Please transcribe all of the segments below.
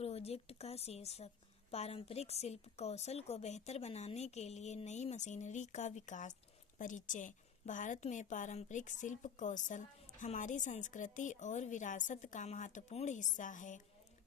Project का शीर्षक पारंपरिक शिल्प कौशल को बेहतर बनाने के लिए नई मशीनरी का विकास। परिचय। भारत में पारंपरिक शिल्प कौशल हमारी संस्कृति और विरासत का महत्वपूर्ण हिस्सा है,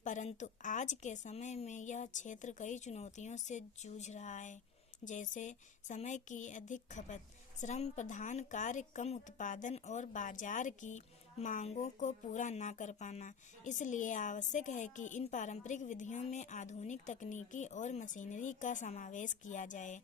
परंतु आज के समय में यह क्षेत्र कई चुनौतियों से जूझ रहा है, जैसे समय की अधिक खपत, श्रम प्रधान कार्य, कम उत्पादन और बाजार की मांगों को पूरा न कर पाना। इसलिए आवश्यक है कि इन पारंपरिक विधियों में आधुनिक तकनीकी और मशीनरी का समावेश किया जाए,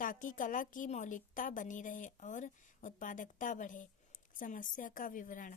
ताकि कला की मौलिकता बनी रहे और उत्पादकता बढ़े। समस्या का विवरण।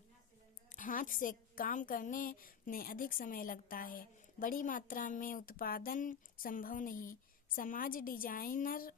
हाथ से काम करने में अधिक समय लगता है, बड़ी मात्रा में उत्पादन संभव नहीं, समाज डिजाइनर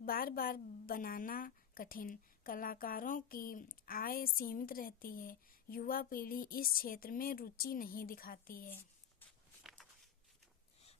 बार बार बनाना कठिन, कलाकारों की आय सीमित रहती है, युवा पीढ़ी इस क्षेत्र में रुचि नहीं दिखाती है।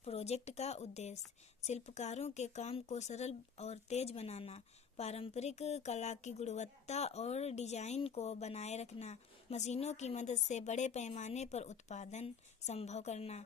प्रोजेक्ट का उद्देश्य शिल्पकारों के काम को सरल और तेज बनाना, पारंपरिक कला की गुणवत्ता और डिजाइन को बनाए रखना, मशीनों की मदद से बड़े पैमाने पर उत्पादन संभव करना,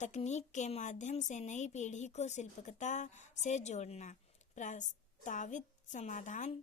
तकनीक के माध्यम से नई पीढ़ी को शिल्पकला से जोड़ना। प्रस्तावित समाधान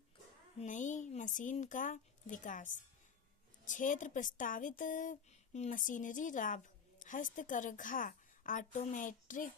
नई मशीन का विकास। क्षेत्र प्रस्तावित मशीनरी लाभ, हस्तकरघा, ऑटोमेट्रिक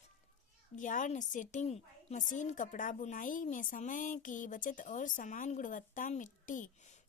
यार्न सेटिंग मशीन, कपड़ा बुनाई में समय की बचत और समान गुणवत्ता, मिट्टी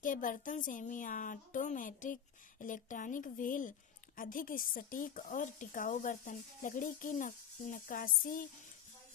के बर्तन, सेमी ऑटोमेटिक इलेक्ट्रॉनिक व्हील, अधिक सटीक और टिकाऊ बर्तन, लकड़ी की नक्काशी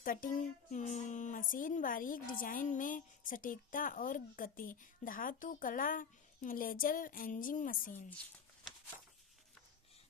कटिंग मशीन, बारीक डिजाइन में सटीकता और गति, धातु कला लेजर एचिंग मशीन,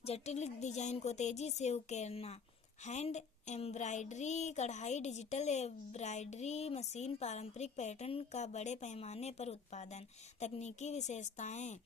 जटिल डिजाइन को तेजी से उकेरना, हैंड एम्ब्रॉयडरी कढ़ाई, डिजिटल एम्ब्रॉयडरी मशीन, पारंपरिक पैटर्न का बड़े पैमाने पर उत्पादन। तकनीकी विशेषताएं।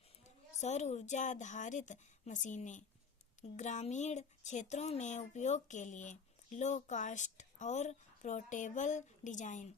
सौर ऊर्जा आधारित मशीनें, ग्रामीण क्षेत्रों में उपयोग के लिए, लो कॉस्ट और पोर्टेबल डिजाइन,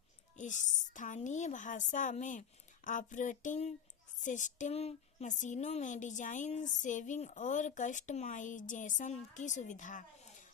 स्थानीय भाषा में ऑपरेटिंग सिस्टम मशीनों में डिजाइन सेविंग और कस्टमाइजेशन की सुविधा।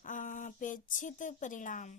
अपेक्षित परिणाम।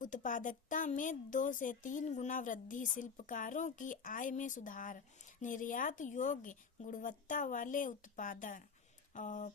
उत्पादकता में 2 से 3 गुना वृद्धि, शिल्पकारों की आय में सुधार, निर्यात योग्य गुणवत्ता वाले उत्पादन,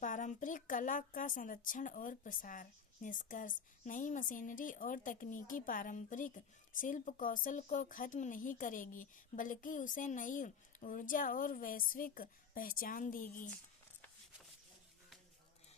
पारंपरिक कला का संरक्षण और प्रसार। निष्कर्ष। नई मशीनरी और तकनीकी पारंपरिक शिल्प कौशल को खत्म नहीं करेगी, बल्कि उसे नई ऊर्जा और वैश्विक पहचान देगी।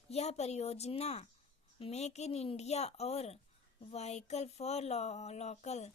यह परियोजना मेक इन इंडिया और वोकल फॉर लोकल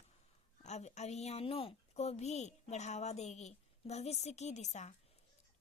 अभियानों को भी बढ़ावा देगी। भविष्य की दिशा।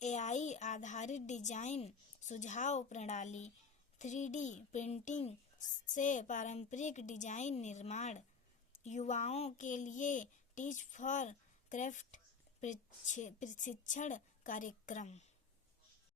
AI आधारित डिजाइन सुझाव प्रणाली, 3D प्रिंटिंग से पारंपरिक डिजाइन निर्माण, युवाओं के लिए टीच फॉर क्राफ्ट प्रशिक्षण कार्यक्रम।